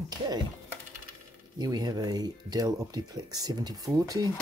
Okay, here we have a Dell Optiplex 7040.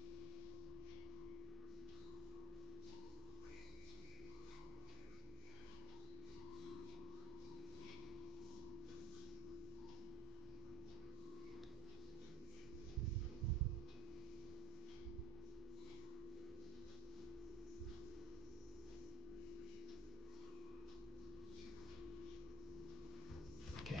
Okay,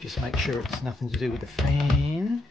just make sure it's nothing to do with the fan.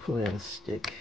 Pull out a stick.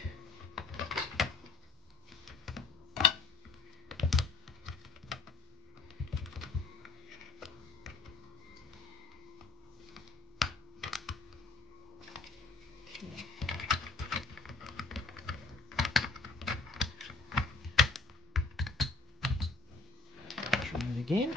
Try it again.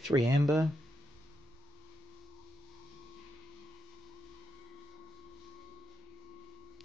Three amber.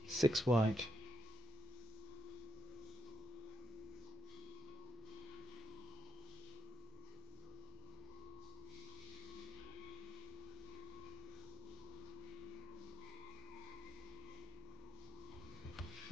6 white.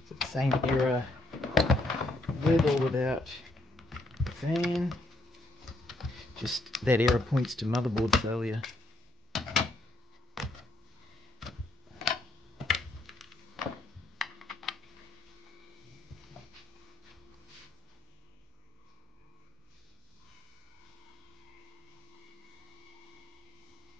It's the same error with or without the fan. Just that error points to motherboard failure.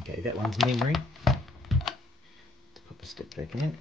Okay, that one's memory. Let's put the stick back in.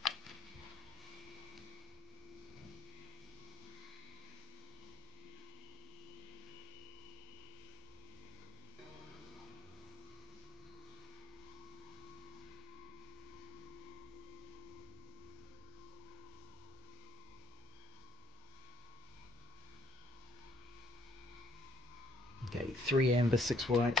Okay, 3 amber, 6 white.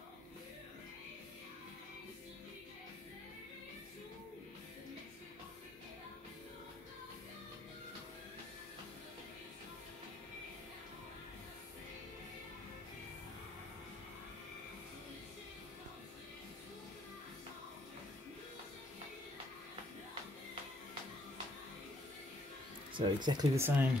So exactly the same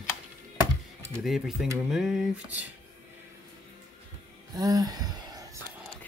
with everything removed. Let's have a look.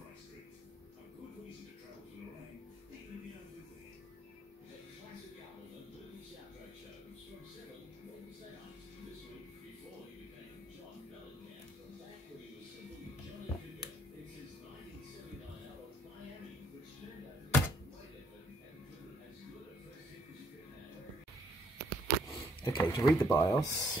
Okay, to read the BIOS,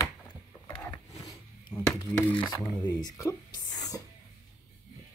I could use one of these clips,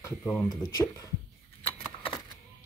clip onto the chip,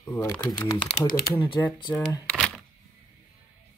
or I could use a pogo pin adapter,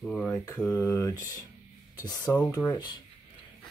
or I could just solder it,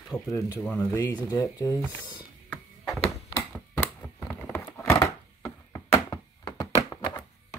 pop it into one of these adapters.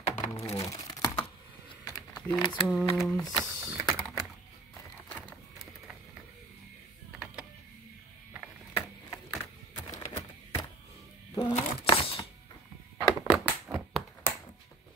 Or these ones. But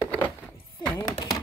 I think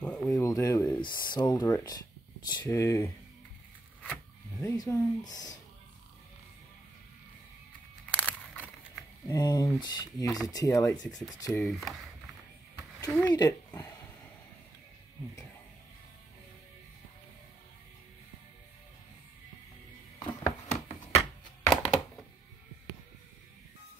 what we will do is solder it to these ones and use a TL8662 to read it. Okay.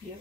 Yep.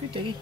Good diggy.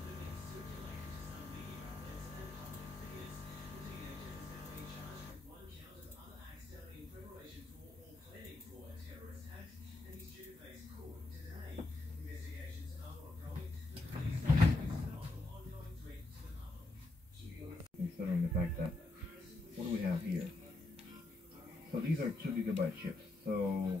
So these are 2 gigabyte chips. So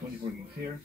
24 gigs here,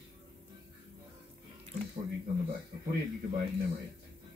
24 gigs on the back. So 48 gigabyte memory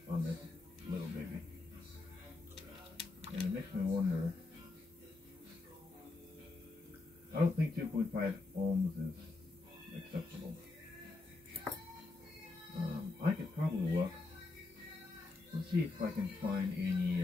on this little baby. And it makes me wonder. I don't think 2.5 ohms is acceptable. I could probably look. Let's see if I can find any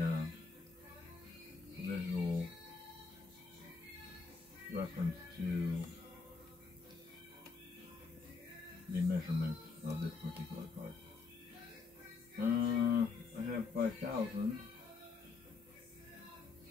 visual reference to the measurements of this particular card. I have 5,000.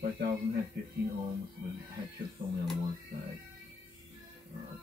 5,000 had 15 ohms, but it had chips only on one side.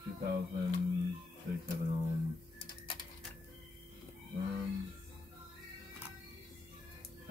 2,000, 37 ohms.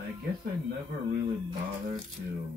I guess I never really bothered to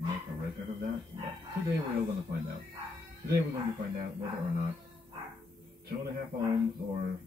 make a record of that, but today we're going to find out. Today we're going to find out whether or not 2.5 ohms or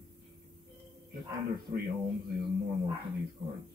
just under 3 ohms is normal for these cards.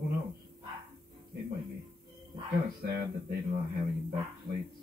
Who knows? It might be. It's kind of sad that they do not have any back plates.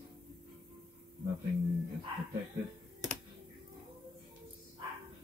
Nothing is protected.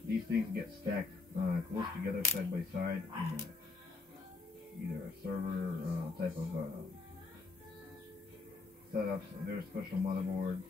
These things get stacked close together side by side in either a server type of setups. There's special motherboards,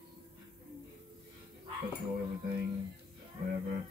special everything, whatever.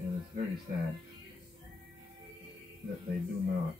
And it's very sad that they do not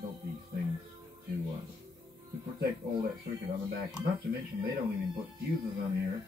build these things to protect all that circuit on the back. Not to mention they don't even put fuses on here.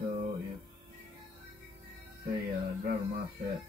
So if, say, driver MOSFET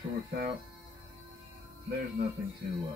shorts out, there's nothing to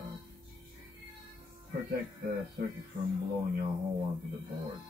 protect the circuit from blowing a hole onto the board.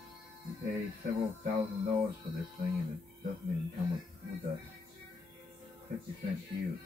You pay several $1,000s for this thing, and it doesn't even come with a 50-cent fuse.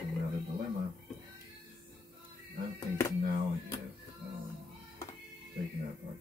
And now the dilemma I'm facing now is taking that apart.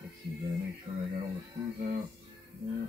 Let's see, gotta make sure I got all the screws out. Yeah.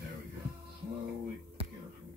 There we go. Slowly, carefully.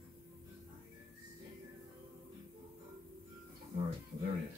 Alright, so there it is.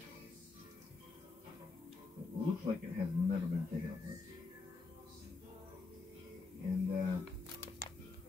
It looks like it has never been taken apart. And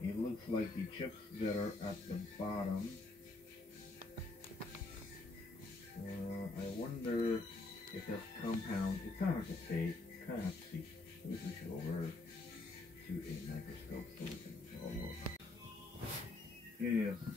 it looks like the chips that are at the bottom, I wonder if that's compound. It's kind of hard to say, kind of have to see. We should go over to a microscope so we can all look.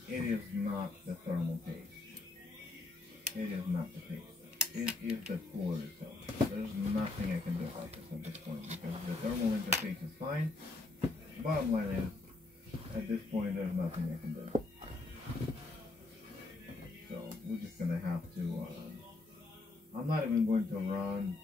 It is not the thermal paste. It is not the paste. It is the cooler itself. There's nothing I can do about this at this point because the thermal interface is fine. Bottom line is, at this point, there's nothing I can do. So we're just gonna have to. I'm not even going to run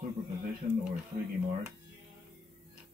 superposition or 3D mark.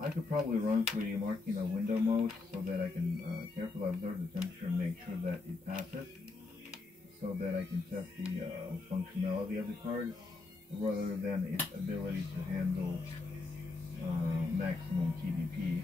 I could probably run 3D mark in a window mode so that I can carefully observe the temperature and make sure that it passes, so that I can test the functionality of the card rather than its ability to handle maximum TDP.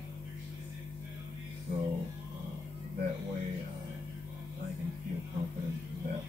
So that way I can feel confident that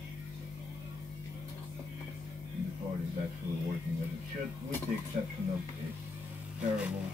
the card is actually working as it should, with the exception of a terrible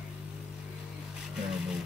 thermal.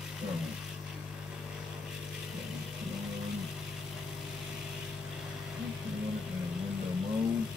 Window mode.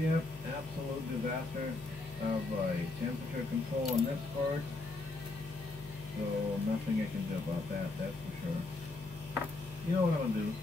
Yep, absolute disaster of temperature control on this card. So nothing I can do about that, that's for sure. You know what I'm gonna do?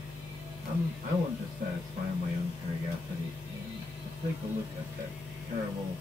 I want to satisfy my own curiosity and just take a look at that terrible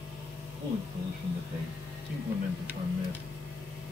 cooling solution that they implemented on this.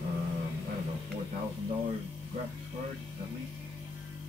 I don't know, $4,000 graphics card at least.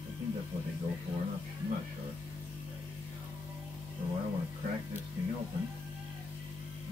I think that's what they go for. I'm not sure. So I want to crack this thing open.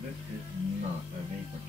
This is not a vapor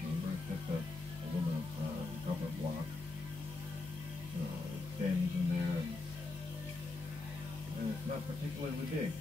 big.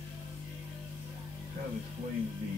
Kind of explains the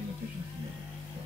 inefficiency of it. So.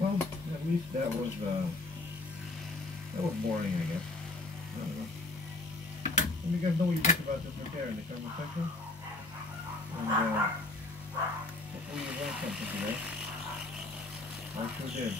Well, at least that was boring, I guess. I don't know. Let me guys know what you think about this repair in the comment section. And hopefully you learned something today. I sure did.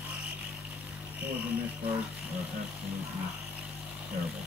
Pulls in this card are absolutely terrible.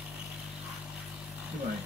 Goodbye.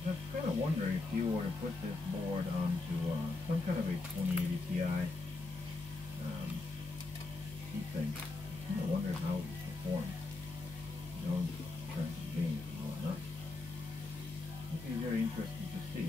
I was kind of wondering if you were to put this board onto some kind of a 2080 Ti heatsink. I kind of wonder how it performs. You know, in terms of games and whatnot. It'd be very interesting to see.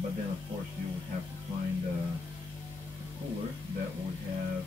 But then, of course, you would have to find a cooler that would have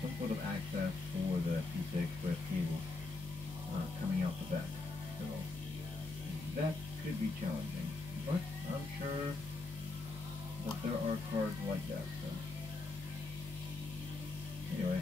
some sort of access for the PCI Express cables coming out the back. So that could be challenging, but I'm sure that there are cards like that. So anyway,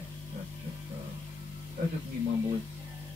that's just me mumbling.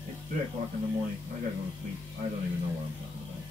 It's 3 o'clock in the morning. I gotta go to sleep. I don't even know what I'm talking about.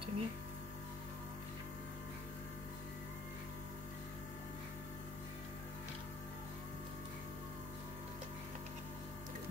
Continue.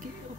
Good deal.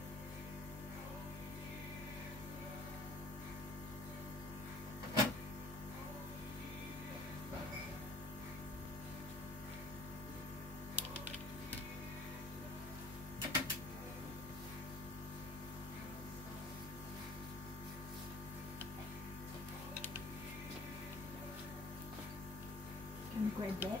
Can you grab that?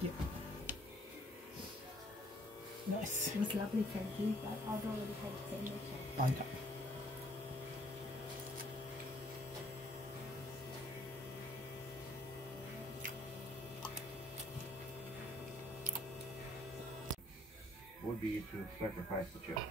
Yep. Nice. It was lovely, thank you, but I'd already had a sandwich. I know. Would be to sacrifice the chips.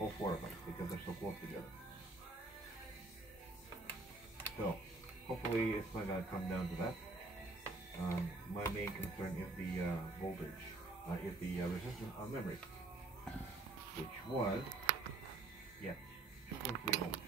All four of them, because they're so close together. So, hopefully it's not going to come down to that. My main concern is the voltage, is the resistance on memory, which was, yeah, 2.3 ohms.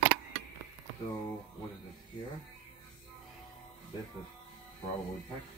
So, what is this here? This is probably text.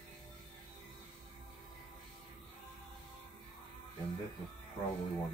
And this is probably 1.8,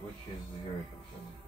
which is very concerning.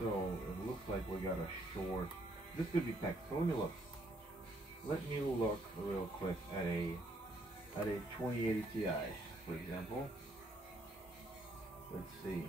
So it looks like we got a short. This could be text. So let me look. Let me look real quick at a 2080 Ti, for example. Let's see.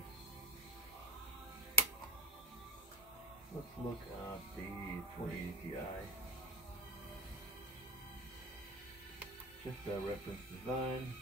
Let's look at the 2080 Ti. Just a reference design.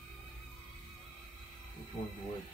Which one's which?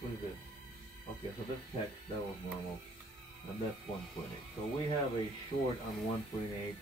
What is this? Okay, so this text, that was normal. And that's 1.8. So we have a short on 1.8.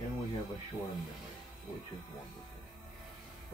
And we have a short on memory, which is wonderful.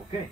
Okay.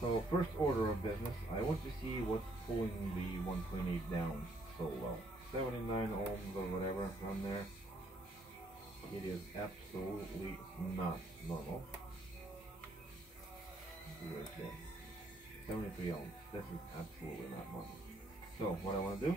So first order of business, I want to see what's pulling the 1.8 down so low. 79 ohms or whatever on there. It is absolutely not normal. Right there. 73 ohms. This is absolutely not normal. So what I want to do,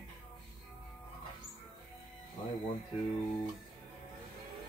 I want to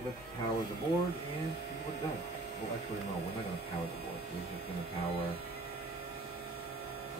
let's power the board and see what it does. Well, actually no, we're not going to power the board. We're just going to power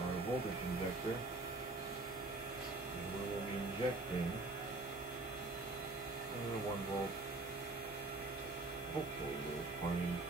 our voltage injector. And we will be injecting 1 volt. Hopefully we'll find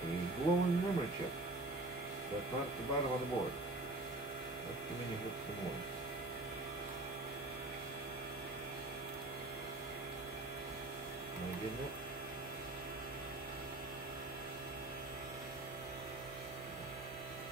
a glowing memory chip. That's not at the bottom of the board. That's too many hooks and more. Am I getting it?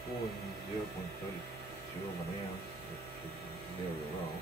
Pulling 0.32 of an amp, which is very low.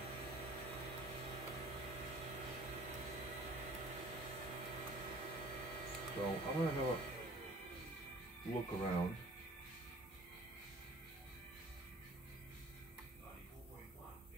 So I'm going to have a look around.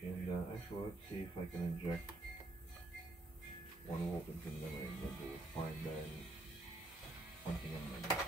And actually, let's see if I can inject 1 volt into the memory, and maybe we'll find something in memory.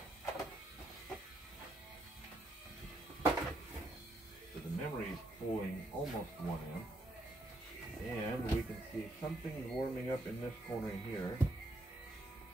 So the memory is pulling almost 1 amp, and we can see something warming up in this corner here.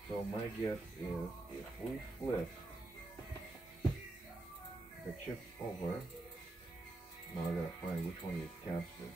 So my guess is if we flip the chip over, now I gotta find which one of these caps is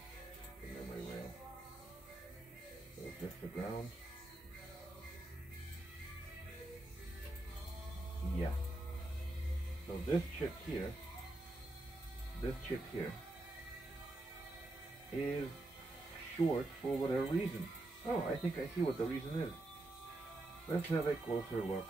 the memory rail. So is this the ground? Yeah. So this chip here is short for whatever reason. Oh, I think I see what the reason is. Let's have a closer look.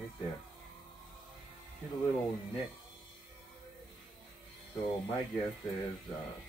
Right there. See the little nick? So my guess is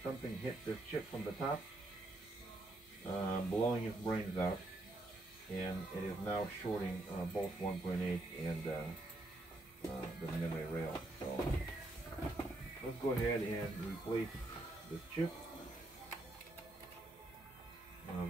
something hit this chip from the top, blowing its brains out, and it is now shorting both 1.8 and the memory rail. So let's go ahead and replace this chip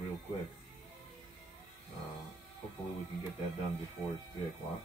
real quick. Hopefully we can get that done before it's 3 o'clock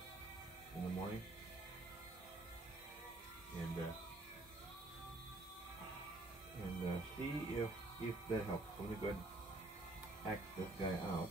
in the morning. And see if that helps. So let me go ahead and X this guy out.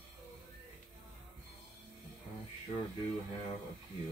I sure do have a few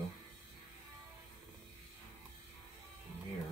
in here.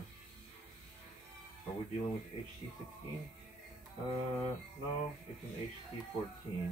Are we dealing with HC16? No, it's an HC14.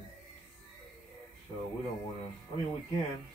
So we don't want to, I mean we can,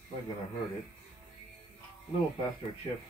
it's not going to hurt it. A little faster chip,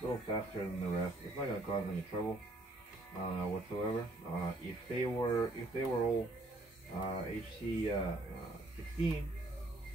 a little faster than the rest. It's not going to cause any trouble whatsoever. If they were all HC16,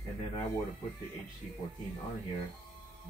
and then I would have put the HC14 on here,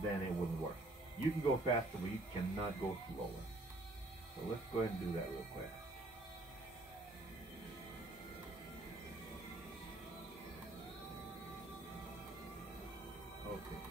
then it wouldn't work. You can go faster, but you cannot go slower. So let's go ahead and do that real quick.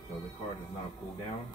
So the card is now cooled down.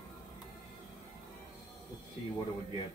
Let's see what it would get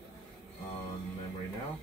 on memory now.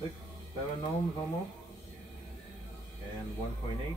6, 7 ohms almost, and 1.8.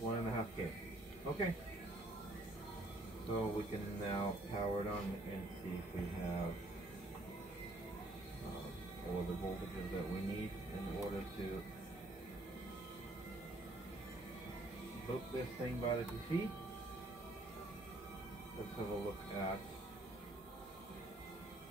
One and a half K. Okay. So we can now power it on and see if we have all the voltages that we need in order to boot this thing by the PC. Let's have a look at.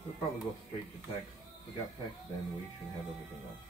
We'll probably go straight to text. If we got text, then we should have everything else.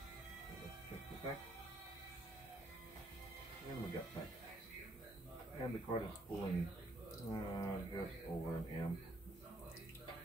So let's check the text. And we got text. And the card is pulling just over an amp,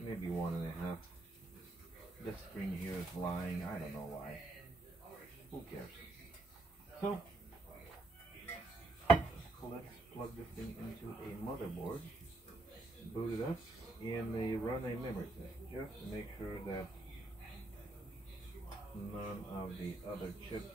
maybe 1.5. This string here is lying. I don't know why. Who cares? So let's plug this thing into a motherboard, boot it up, and run a memory test just to make sure that none of the other chips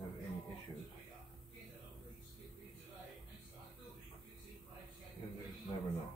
have any issues. And you just never know.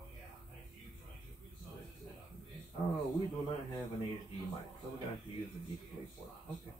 Oh, we do not have an HDMI, so we're going to have to use the DisplayPort. Okay,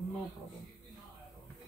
no problem.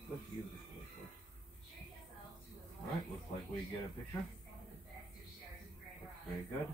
Let's use DisplayPort. Alright, looks like we get a picture. Looks very good.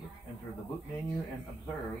Let's enter the boot menu and observe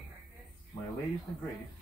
my latest and greatest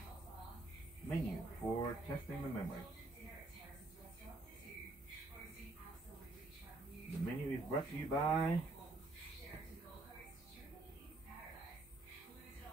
menu for testing the memory. The menu is brought to you by...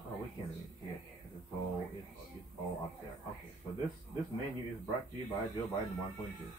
Oh, we can't even see it. It's all up there. Okay, so this menu is brought to you by Joe Biden 1.2.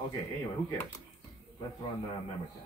Okay, anyway, who cares? Let's run the memory test.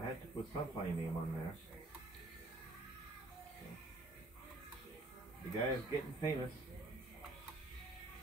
I had to put some funny name on there. Okay. The guy is getting famous.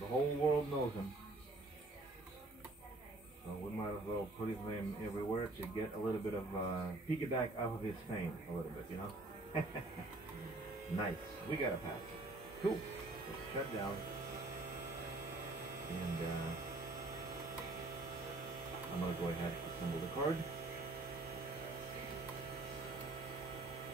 The whole world knows him. So we might as well put his name everywhere to get a little bit of piggyback off of his fame a little bit, you know? Nice. We got a pass. Cool. Let's shut down. And I'm going to go ahead and assemble the card.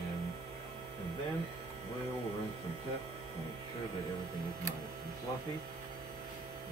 And then we'll run some tests to make sure that everything is nice and fluffy.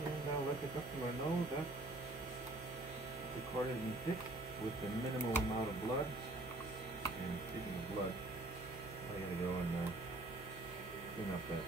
And I'll let the customer know that the card has been fixed with the minimal amount of blood. And speaking of blood, I gotta go and clean up that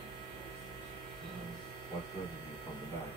what's residue from the back.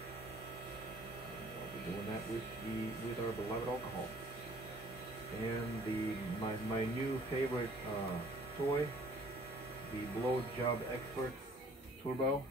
And I'll be doing that with our beloved alcohol. And my new favorite toy, the Blow Job Expert Turbo.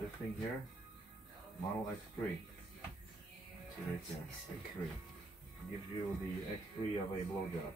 This thing here, Model X3. See right there, X3. Gives you the X3 of a blowjob.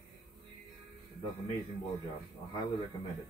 It does amazing blowjobs. I highly recommend it.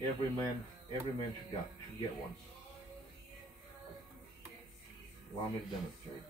Every man should get one. Allow me to demonstrate.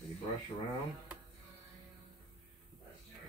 So you brush around.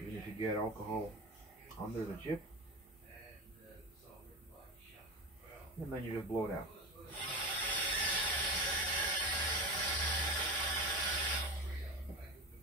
Even if you get alcohol under the chip, and then you just blow it out.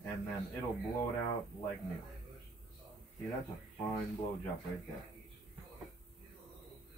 And then it'll blow it out like new. See, that's a fine blowjob right there.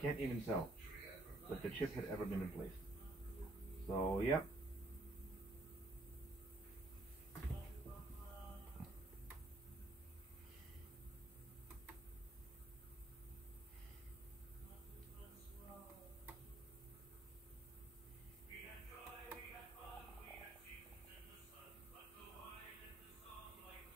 Can't even tell that the chip had ever been in place. So, yep.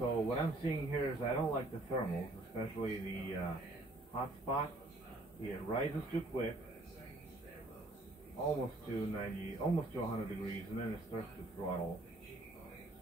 So what I'm seeing here is I don't like the thermals, especially the hot spot, it rises too quick, almost to 90, almost to 100 degrees, and then it starts to throttle.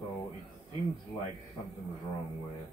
So it seems like something's wrong with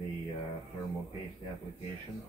the thermal paste application,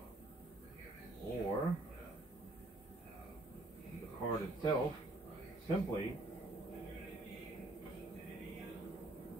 or the card itself simply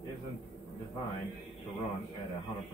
isn't designed to run at 100%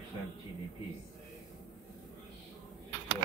TDP. So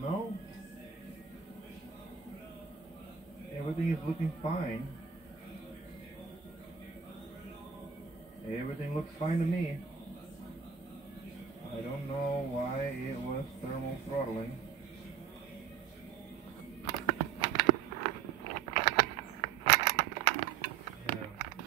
no, everything is looking fine. Everything looks fine to me. I don't know why it was thermal throttling.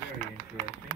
Very interesting.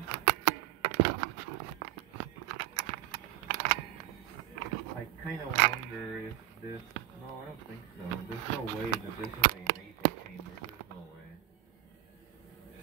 I kind of wonder if this... No, I don't think so. There's no way that this is a vapor chamber. There's no way.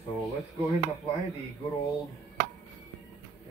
So let's go ahead and apply the good old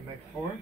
MX4.